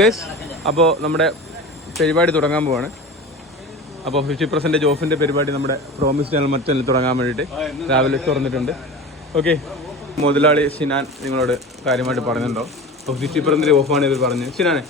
Guys, അപ്പോൾ നമ്മുടെ പരിപാടി തുടങ്ങാൻ പോവാണ്. അപ്പോൾ 50% ഓഫിൻ്റെ പരിപാടി നമ്മുടെ പ്രോമിസ് ചാനൽ മറ്റൊന്നിൽ തുടങ്ങാൻ വേണ്ടിയിട്ട് രാവിലെ തുറന്നിട്ടുണ്ട്. ഓക്കെ, മുതലാളി സിനാൻ നിങ്ങളോട് കാര്യമായിട്ട് പറഞ്ഞിട്ടുണ്ടോ? അപ്പോൾ 50% ഓഫാണ് ഇവർ പറഞ്ഞത്. സിനാനെ,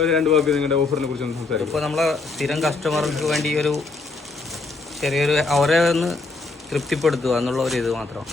ഒരു 2 വാക്ക് നിങ്ങളുടെ ഓഫറിനെ കുറിച്ച് ഒന്ന് സംസാരിക്കും. ഇപ്പോൾ നമ്മളെ സ്ഥിരം കസ്റ്റമർക്ക് വേണ്ടി ഒരു ചെറിയൊരു അവരെ ഒന്ന് തൃപ്തിപ്പെടുത്തുക എന്നുള്ള ഒരു ഇത് മാത്രം.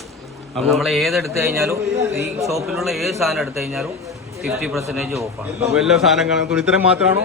അപ്പോൾ നമ്മൾ ഏതെടുത്തു കഴിഞ്ഞാലും ഈ ഷോപ്പിലുള്ള ഏത് സാധനം എടുത്തു കഴിഞ്ഞാലും 50% ഓഫാണ്. അപ്പോൾ എല്ലാ സാധനങ്ങളും തുണിത്തരം മാത്രമാണോ?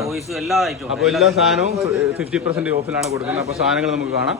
ടോയ്സും എല്ലാ ഐറ്റവും. അപ്പോൾ എല്ലാ സാധനവും 50% ഓഫിലാണ് കൊടുക്കുന്നത്. അപ്പോൾ സാധനങ്ങൾ നമുക്ക് കാണാം.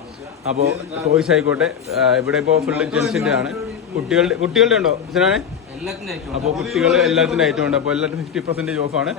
അപ്പോൾ ടോയ്സ് ആയിക്കോട്ടെ, ഇവിടെ ഇപ്പോൾ ഫുള്ള് ജെൻസിൻ്റെ ആണ്. കുട്ടികളുടെ ഉണ്ടോ സിനാനെ? അപ്പോൾ കുട്ടികൾ എല്ലാത്തിൻ്റെ ഐറ്റം ഉണ്ട്. അപ്പോൾ എല്ലാത്തിനും 50% ഓഫാണ്.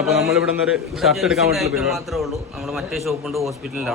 അപ്പോൾ നമ്മളിവിടെ നിന്നൊരു ഷർട്ട് എടുക്കാൻ വേണ്ടിയിട്ടുള്ള മാത്രമേ ഉള്ളൂ. നമ്മൾ മറ്റേ ഷോപ്പുണ്ട് ഹോസ്പിറ്റലിൻ്റെ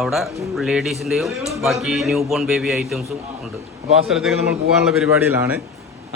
അവിടെ ലേഡീസിൻ്റെയും ബാക്കി ന്യൂ ബോൺ ബേബി ഐറ്റംസും ഉണ്ട്. അപ്പോൾ ആ സ്ഥലത്തേക്ക് നമ്മൾ പോകാനുള്ള പരിപാടിയിലാണ്.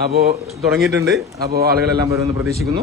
അപ്പോൾ തുടങ്ങിയിട്ടുണ്ട്. അപ്പോൾ ആളുകളെല്ലാം വരുമെന്ന് പ്രതീക്ഷിക്കുന്നു.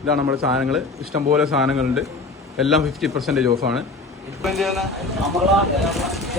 ഇതാണ് നമ്മുടെ സാധനങ്ങൾ. ഇഷ്ടംപോലെ സാധനങ്ങളുണ്ട്. എല്ലാം 50% ഓഫാണ്.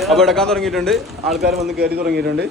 അപ്പോൾ എടുക്കാൻ തുടങ്ങിയിട്ടുണ്ട്. ആൾക്കാർ വന്ന് കയറി തുടങ്ങിയിട്ടുണ്ട്.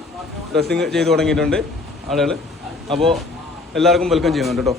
ഡ്രസ്സിങ് ചെയ്ത് തുടങ്ങിയിട്ടുണ്ട് ആളുകൾ. അപ്പോൾ എല്ലാവർക്കും വെൽക്കം ചെയ്യുന്നുണ്ട് കേട്ടോ.